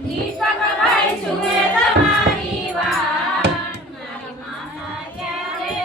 દીપકભાઈ જુએ તમારી વાટ, મારી માતા ક્યારે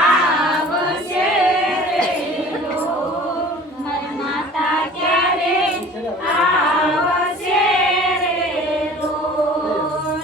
આવશે રે લો, મારી માતા ક્યારે આવશે રે લો.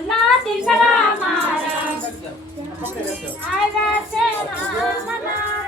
ના દીકરા મારા આવ્યા છે રામના,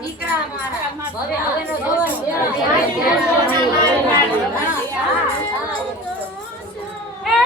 દીકરા મારા હવે હવેનો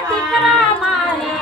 દીકરા મારે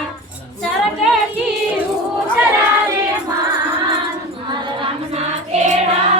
સરગેથી ઉતરા રે માન, મારા રામના કેળા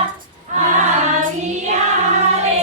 આવ્યા રે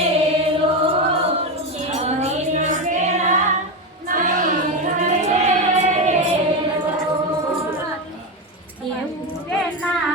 લો, શિવજીના કેળા નહીં રહે લો. દેવના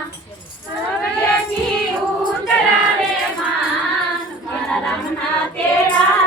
સરગેથી ઉતરા રે માન, મારા રામના કેળા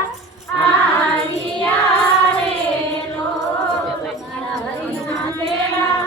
આવ્યા રે લો, મારા હરિના કેળા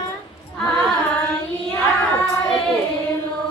આવ્યા રે લો.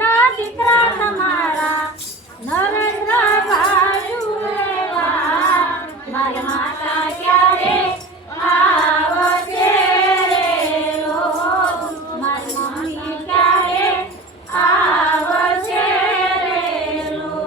ના દીકરા તમારા નરેન્દ્રભાઈ જુએવા, મારી માતા ક્યારે આવશે રે લો, મારી મમ્મી ક્યારે આવશે રે લો.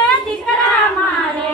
એ દીકરા મારે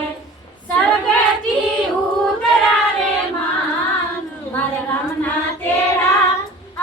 સરગેથી ઉતરા રે માન, મારે રામના તેડા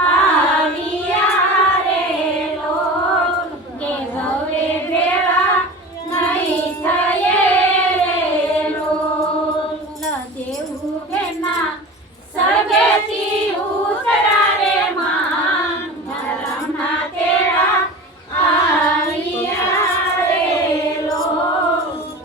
આવ્યા રે લો, કે હવે ભેળા નહીં થયે રે લો. દેવું બેના સરગેથી ઉતરા રે માન, મારા રામના તેડા આવ્યા રે લો,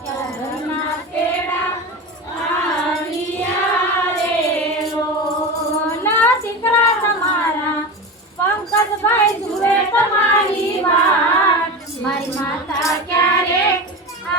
ઘરના તેડા આવ્યા રે લો. ના દીકરા તમારા પંકજભાઈ જુએ તમારી વાટ, મારી માતા ક્યારે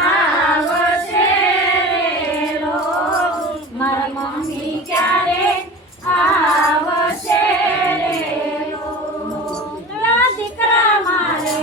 આવશે રે લો, મારી મમ્મી ક્યારે આવશે રે લો. ના દીકરા મારે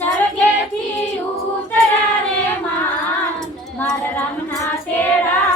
સરગેથી ઉતરા રે માન, મારા રામના તેડા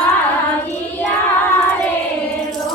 આવ્યા રે લો,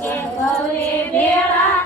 કે હવે ભેળા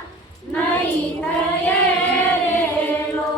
નહીં થયે રે લો.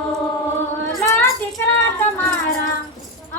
ના દીકરા તમારા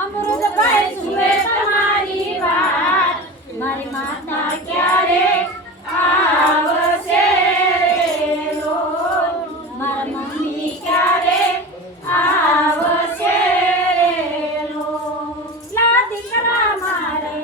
અમૃતભાઈ જુએ તમારી વાટ, મારી માતા ક્યારે આવશે રે લો, મારા મમ્મી ક્યારે આવશે રે લો. ના દીકરા મારે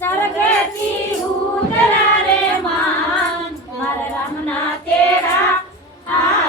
સરગેથી ઉતરા રે માન, મારા રામના તેડા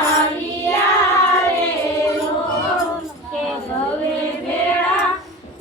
આવ્યા રે લો, કે હવે ભેળા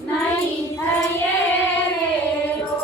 નહીં થયે રે લો.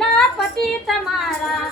ના પતિ તમારા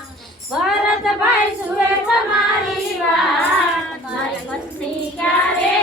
ભરતભાઈ જુએ તમારી વાટ, મારી પત્ની ક્યારે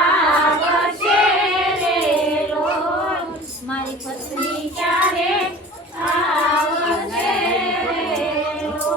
આવશે રે લો, મારી પત્ની ક્યારે આવશે રે લો.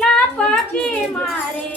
ના પતિ મારે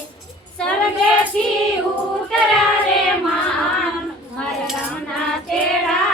સરગેથી ઉતરા રે માન, મારા રામના તેડા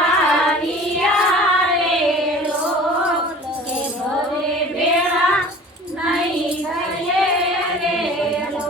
આવ્યા રે લો, કે હવે ભેળા નહીં થયે રે લો.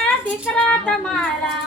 એ દીકરા તમારા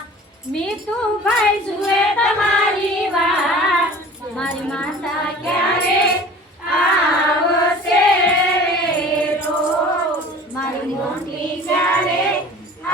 મીતુભાઈ જુએ તમારી વાટ, મારી માતા ક્યારે આવશે રે લો, મારી મોટી ક્યારે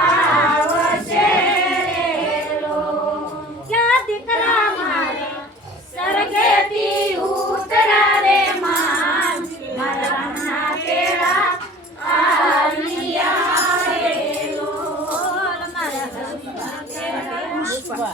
આવશે રે લો. ક્યાં દીકરા મારે સરગેથી ઉતરા રે માન, મારા રામના તેડા આવ્યા રે લો, મારા રામના તેડા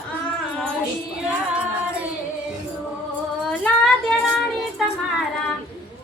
આવ્યા રે લો. લા દેરાણી તમારા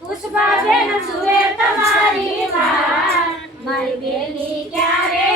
પુષ્પાબેન જુએ તમારી વાટ, મારી બેની ક્યારે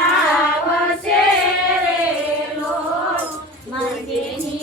આવશે રે લો, મારી બેની